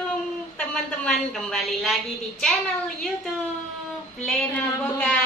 Assalamualaikum teman-teman, kembali lagi di channel YouTube Lena Boga.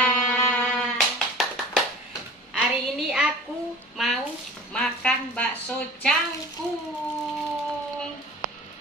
Hari ini aku mau makan bakso jangkung.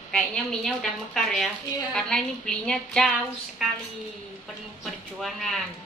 Kayaknya minyak udah mekar ya, karena ini belinya jauh sekali, penuh perjuangan.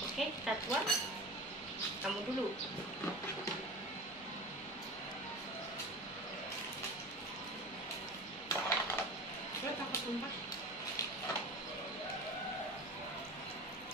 Oke, kita tuang. Kamu dulu.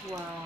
Wow,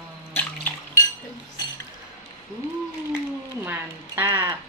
mantap.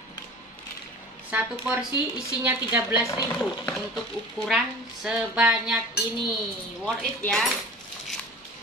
Satu porsi isinya 13.000 untuk ukuran sebanyak ini. Worth it ya,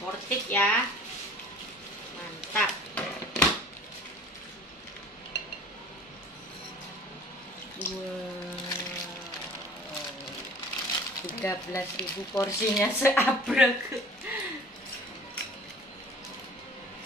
worth it ya, mantap. Wow, 13.000 porsinya seabrek.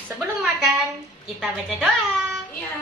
Sebelum makan, kita baca doa. Ya.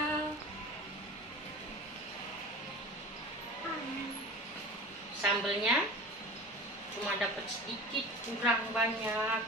Sambelnya cuma dapat sedikit, kurang banyak.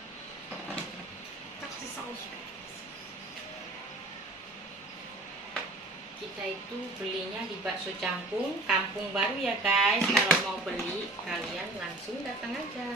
Kasih saus. Kita itu belinya di bakso jangkung Kampung Baru ya guys. Kalau mau beli, kalian langsung datang aja.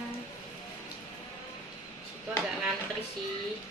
Situ agak ngantri sih.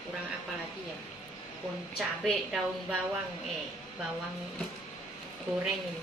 Kurang apa lagi ya? Pohon cabai, daun bawang, bawang goreng ini.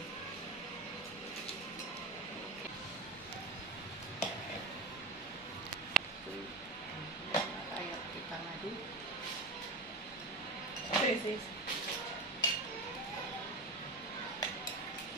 Kayak kita ngadu.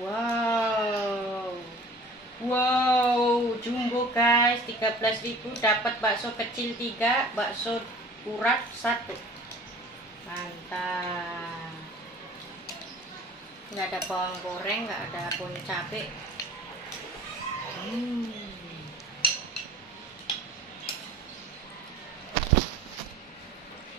Wow, wow, jumbo guys, 13.000 dapat bakso kecil 3, bakso urat 1. Mantap. Nggak ada bawang goreng, nggak ada pohon cabai.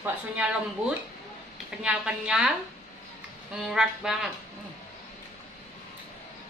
Baksonya lembut, kenyal-kenyal, murah banget.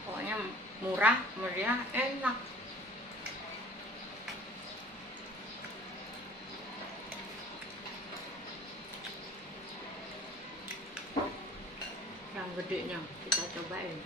Pokoknya murah, meriah, enak. Yang gedenya kita cobain.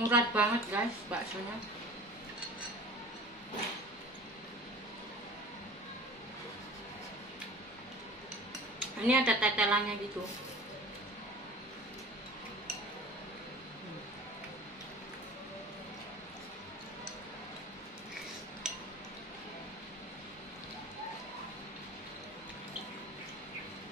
Murah banget guys baksonya. Ini ada tetelannya gitu.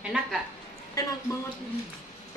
Enak gak? Enak banget.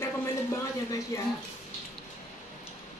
Recommended banget ya guys ya.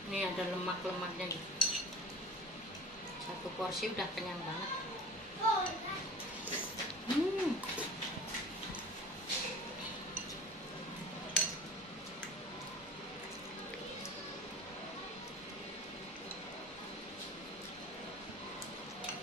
Ini ada lemak-lemaknya nih. Satu porsi udah kenyang banget.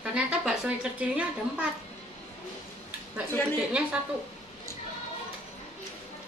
Ternyata bakso kecilnya ada 4. Bakso gedenya 1.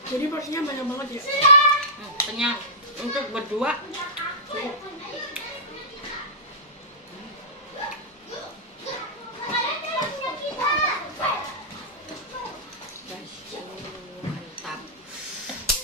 Jadi porsinya banyak banget ya. Kenyang. Untuk berdua. Mantap.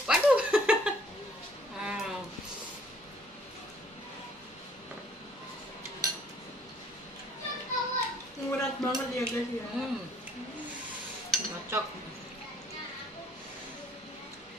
Waduh. Murah banget ya guys ya. Cocok.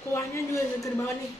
Kuahnya juga seger banget nih.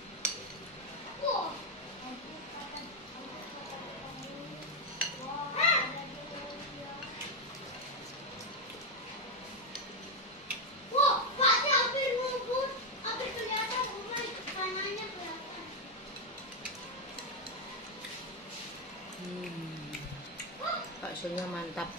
Baksonya mantap.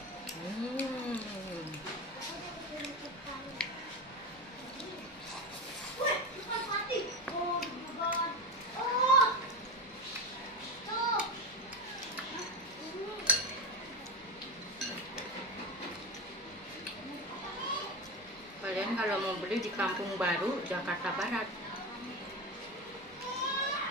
beli di Kampung Baru, Jakarta Barat,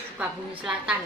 Sukabumi Selatan.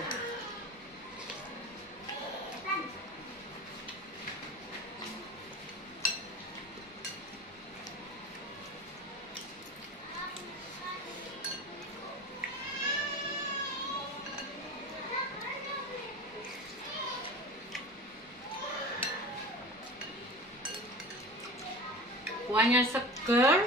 Kuahnya seger,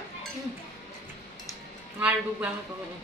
ngaldu banget pokoknya.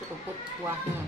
Seruput kuahnya.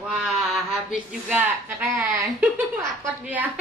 Wah, habis juga, keren. Lapar dia.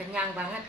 Kenyang banget.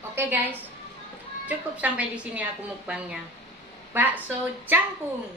Oke guys, cukup sampai di sini aku mukbangnya. Bakso Jangkung.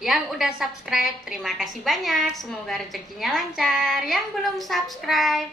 Yang udah subscribe, terima kasih banyak. Semoga rezekinya lancar. Yang belum subscribe,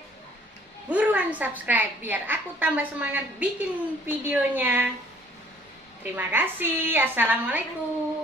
buruan subscribe biar aku tambah semangat bikin videonya. Terima kasih. Assalamualaikum.